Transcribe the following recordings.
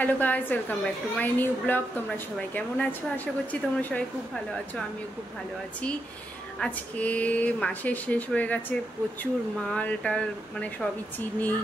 Hello guys, welcome back to my new blog. তোমরা সবাই কেমন আছো? আশা করছি তোমরা সবাই খুব ভালো আছো, আমিও খুব ভালো আছি। আজকে মাসের শেষ হয়ে গেছে, প্রচুর মাল টাল মানে সবই চিনি,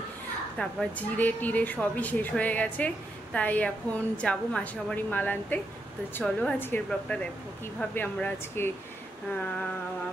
তারপর জিরে টিরে সবই শেষ হয়ে গেছে। তাই এখন যাব মাসিমাবাড়ি মাল আনতে। তো চলো আজকের ব্লগটা দেখো কীভাবে আমরা আজকে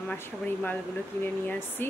মাসিমাবাড়ি মালগুলো কিনে নিয়ে আসছি।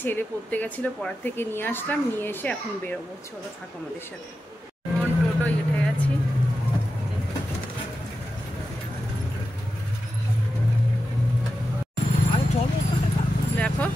ছেলে পড়তে গেছিলো, পড়ার থেকে নিয়ে আসলাম, নিয়ে এসে এখন বেরোবো। চলো থাকো আমাদের সাথে। এখন টোটোয় উঠে আছি। দেখো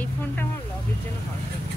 এই ফোনটা আমার লগের জন্য পারফেক্ট।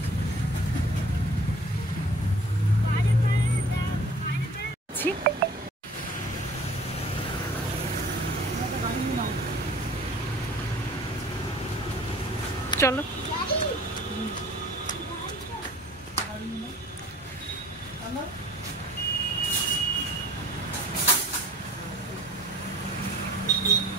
চলো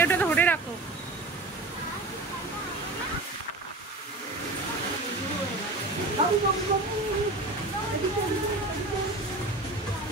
এটা তো ধরে রাখো।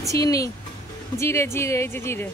চিনি, জিরে জিরে, এই যে জিরে।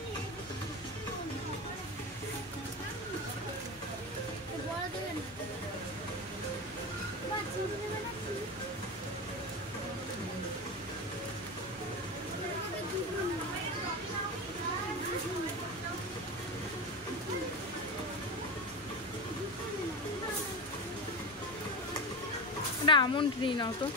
এটা আমন্ড নিয়ে নাও তো।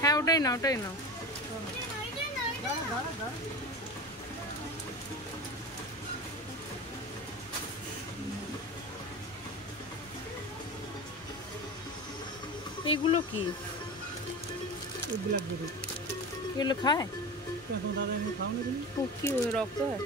হ্যাঁ ওটাই নাও, ওটাই নাও। এগুলো কি? এগুলো খায়? কি রক্ত হয়?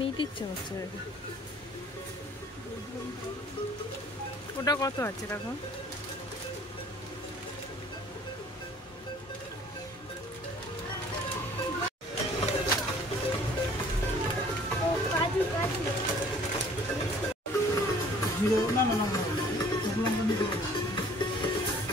নিতে ইচ্ছে হচ্ছে। ওটা কত আছে দেখো।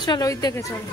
চলো ওই দেখে চলো।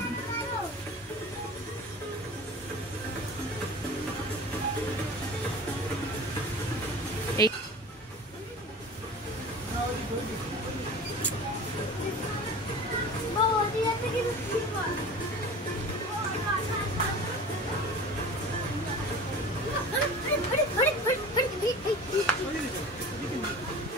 এই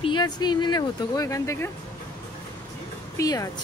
পিঁয়াজ নিয়ে নিলে হতো গো এখান থেকে। পিঁয়াজ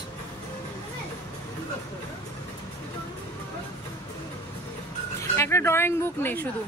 একটা ড্রয়িং বুক নেই শুধু।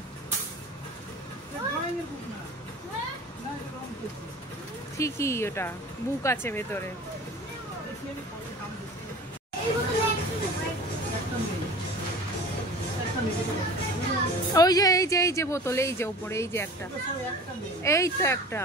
ঠিকই, ওটা বুক আছে ভেতরে। ওই যে এই যে বোতল, এই যে উপরে এই যে একটা, এই তো একটা।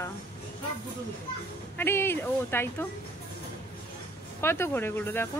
আরে ও তাই তো। কত করে এগুলো দেখো?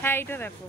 হ্যাঁ এইটা দেখো।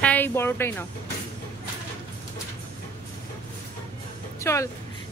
হ্যাঁ এই বড়টাই নাও। চল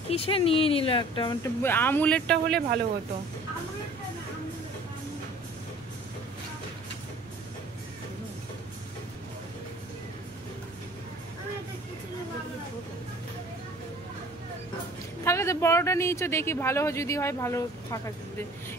কিসে নিয়ে নিল একটা, আমুলেরটা হলে ভালো হতো। তাহলে তো বড়টা নিয়েছো, দেখি ভালো যদি হয়, ভালো থাকা।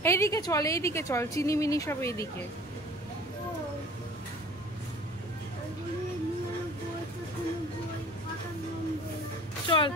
এইদিকে চল, এইদিকে চল, চিনি মিনি সব এইদিকে। চল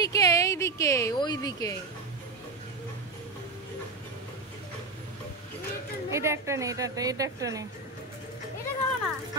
এইদিকে এইদিকে ওইদিকে। এটা একটা নে, এটা একটা নে।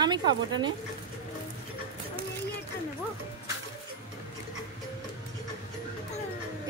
আমি খাবো, এটা নে।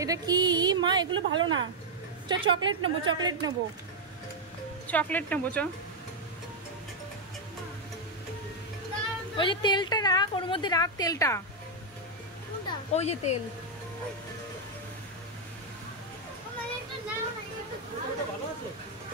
এটা কি মা? এগুলো ভালো না। চকলেট নেবো, চকলেট নেবো, চকলেট নেবো। ওই যে তেলটা রাখ, ওর মধ্যে রাখ তেলটা। ওই যে তেল।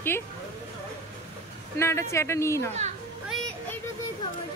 কি না, এটা নিয়ে নাও।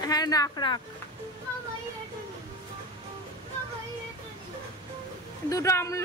হ্যাঁ রাখ রাখ। দুটো আমুল।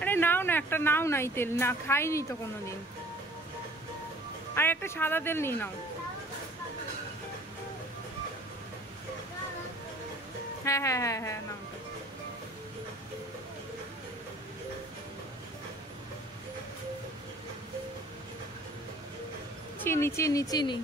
আরে নাও না, একটা নাও না। এই তেল না, খাইনি তো কোনোদিন। আর একটা সাদা তেল নিয়ে নাও। হ্যাঁ হ্যাঁ হ্যাঁ হ্যাঁ নাও। চিনি চিনি চিনি,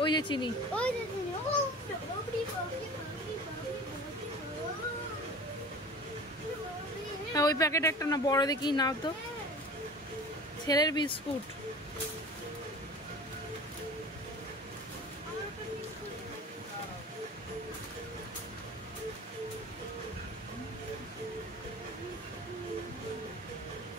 ওই যে চিনি। হ্যাঁ ওই প্যাকেট একটা না, বড় দেখি নাও তো। ছেলের বিস্কুট।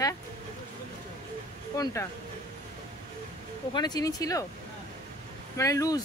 হ্যাঁ কোনটা? ওখানে চিনি ছিল মানে লুজ?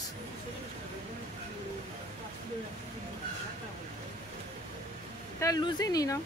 তা লুজই নিয়ে নাও।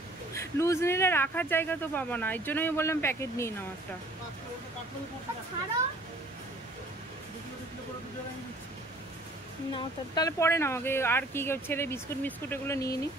লুজ নিলে রাখার জায়গা তো পাবো না, এর জন্য আমি বললাম প্যাকেট নিয়ে নাও একটা। না তাহলে পরে নাও আগে। আর কি ছেলে বিস্কুট মিস্কুট এগুলো নিয়ে নি।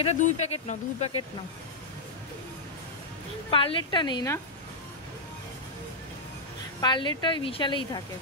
এটা 2 প্যাকেট নাও, 2 প্যাকেট নাও। পার্লেটটা নেই না? পার্লেটটা ওই বিশালেই থাকে।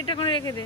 এটা করে রেখে দে।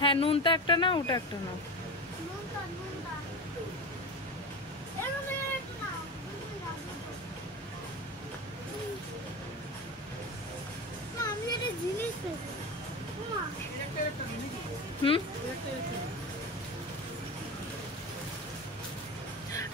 হ্যাঁ নুনটা একটা না, ওটা একটা নাও।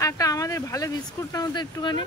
একটা আমাদের ভালো বিস্কুট নাও তো একটুখানি।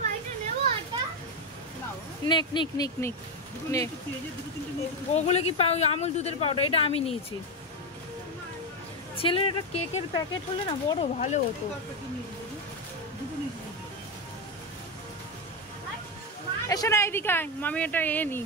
নেক নিক নিক নিক নে। ওগুলো কি আমুল দুধের পাউডার? এটা আমি নিয়েছি। ছেলের একটা কেকের প্যাকেট হলে না বড় ভালো হতো। এসো না এদিকে আয়, মামি এটা নি।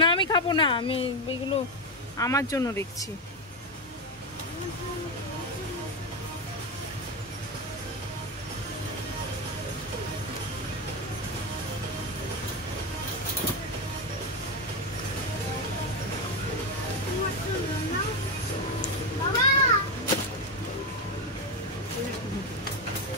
না আমি খাবো না, আমি এগুলো আমার জন্য দেখছি।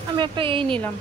আমি একটা এই নিলাম।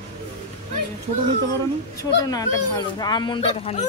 ছোট নিতে পারো না? ছোট না, এটা ভালো, আমন্ড আর হানি।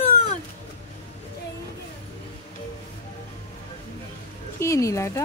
কি নিলা এটা?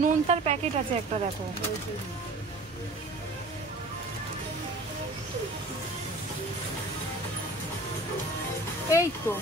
নোনতার প্যাকেট আছে একটা, দেখো। এই তো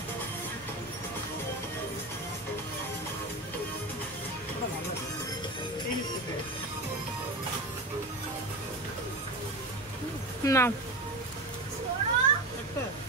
না,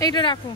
এইটা রাখো।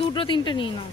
দুটো তিনটে নিয়ে নাও।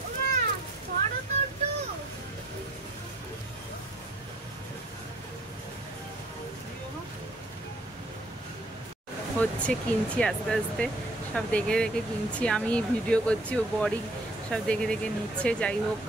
হচ্ছে, কিনছি আস্তে আস্তে, সব দেখে দেখে কিনছি। আমি ভিডিও করছি, ও বড়ি সব দেখে দেখে নিচ্ছে। যাই হোক,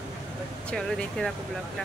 চলো দেখে রাখো ব্লগটা।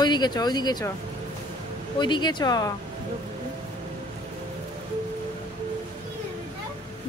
ওইদিকে চ, ওইদিকে চ, ওইদিকে চ।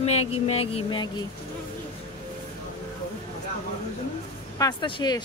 ম্যাগি ম্যাগি ম্যাগি, পাস্তা শেষ।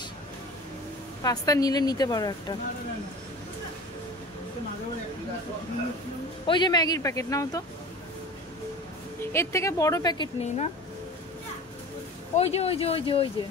পাস্তা নিলে নিতে পারো একটা। ওই যে ম্যাগির প্যাকেট নাও তো, এর থেকে বড় প্যাকেট নেই না? ওই যে ওই যে ওই যে ওই যে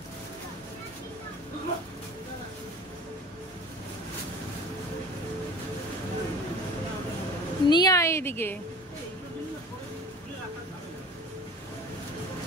নিয়ে আয় এদিকে।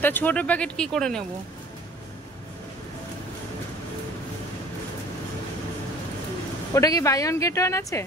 তা ছোট প্যাকেট কি করে নেব? ওটা কি বাই ওয়ান গেট ওয়ান আছে?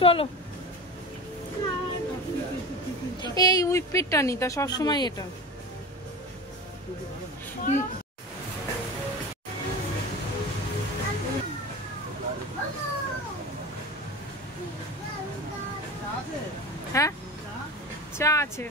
চলো, এই উইপিটটা নি, তা সবসময় এটা। হ্যাঁ, চা আছে।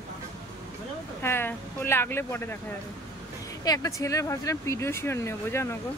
হ্যাঁ, ও লাগলে পরে দেখা যাবে। একটা ছেলের ভাবছিলাম পিডিয়াশিয়ন নেবো, জানো গো।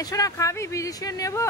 এসো না, খাবি? পিডিয়াশিয়ন নেবো।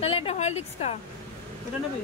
তাহলে একটা হরলিক্স খা। এটা নেবে?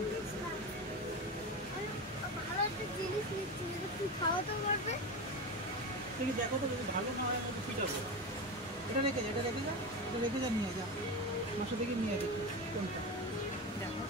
ভালো একটা জিনিস নিচ্ছি, তুই খাওয়াতে পারবে? তুমি দেখো তো, যদি ভালো না হয় তো পিটাবো। এটা রেখে যা, এটা রেখে যা, এটা রেখে যা, নিয়ে যা মাসে থেকে নিয়ে দেখি কোনটা দেখো।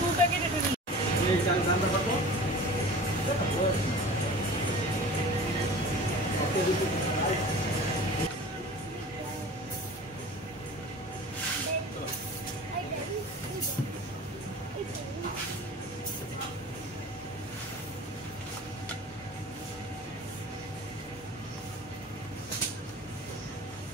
দু প্যাকেট এটা নিই।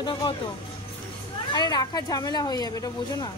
এটা কত? আরে রাখার ঝামেলা হয়ে যাবে, এটা বোঝো না।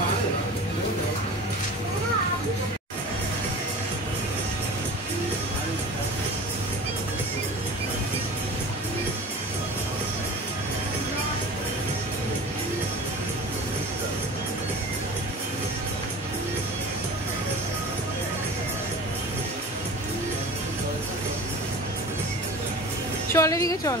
চল এদিকে চল।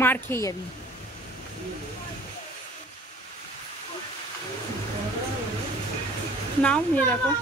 মার খেয়ে যাবি। নাও, নিয়ে রাখো।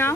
নাও,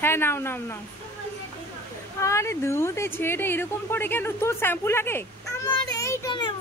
হ্যাঁ নাও নাও নাও। আরে দুধ, এই ছেড়ে এরকম করে কেন? তোর শ্যাম্পু লাগে? আমার এইটা নেব।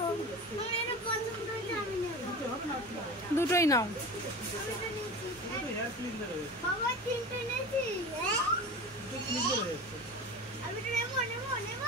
এটা পছন্দ হয়েছে, আমি নেব। দুটোই নাও। বাবা তিনটে নিয়েছি। আমি তো নেব নেব নেব।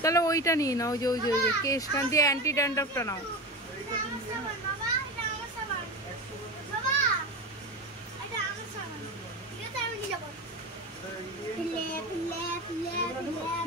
তাহলে ওইটা নিয়ে নাও, ওই যে ওই যে ওই যে কেশকান্তি অ্যান্টি ড্যান্ড্রফটা নাও।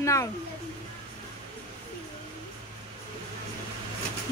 নাও,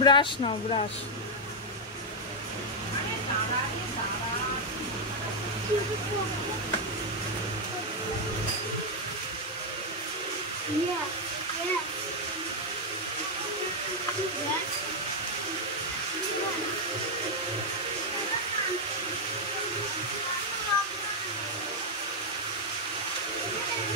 ব্রাশ নাও, ব্রাশ। এই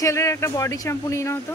ছেলের একটা বডি শ্যাম্পু নিয়ে নাও তো।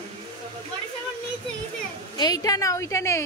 এইটা না, ওইটা নেই।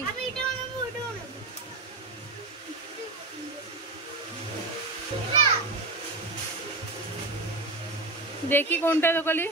দেখি কোনটা দোকালি।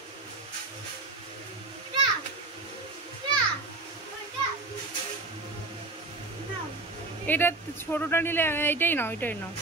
এটা ছোটটা নিলে এইটাই নাও, এটাই নাও।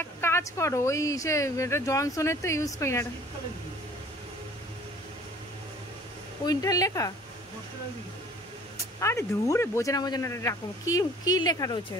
এক কাজ করো, ওই সে এটা জনসনের তো ইউজ করি না, এটা উইন্টার লেখা। আরে দূরে বোঝে না বোঝে না, রাখো। কি কি লেখা রয়েছে?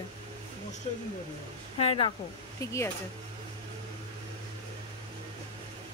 হ্যাঁ রাখো, ঠিকই আছে।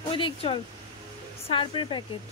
ওই দিক চল, সার্ফের প্যাকেট।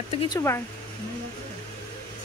এত কিছু বার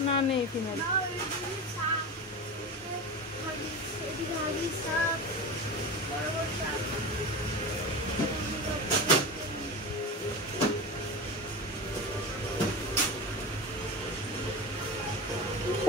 না, নেই ফিনাইল।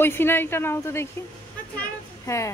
ওই ফিনাইলটা নাও তো দেখি। হ্যাঁ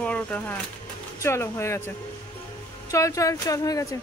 বড়টা, হ্যাঁ চলো হয়ে গেছে। চল চল চল, হয়ে গেছে।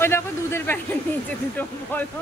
ওই দেখো দুধের প্যাকেট নিয়েছে দুটো, বলো।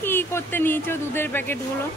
কি করতে নিয়েছো দুধের প্যাকেট গুলো?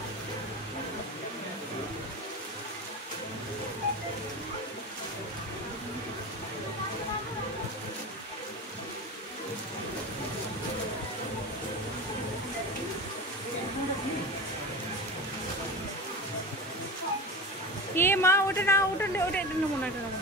এ মা, ওটা না, ওটা ওটা এটা নেবো না, এটা নেবো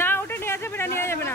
না, ওটা নেওয়া যাবে না, নেওয়া যাবে না।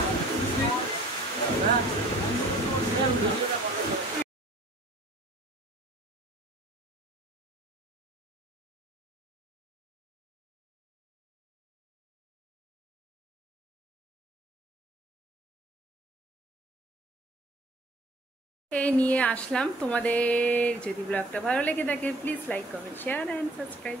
এই নিয়ে আসলাম তোমাদের। যদি ব্লগটা ভালো লেগে থাকে please like comment share and subscribe.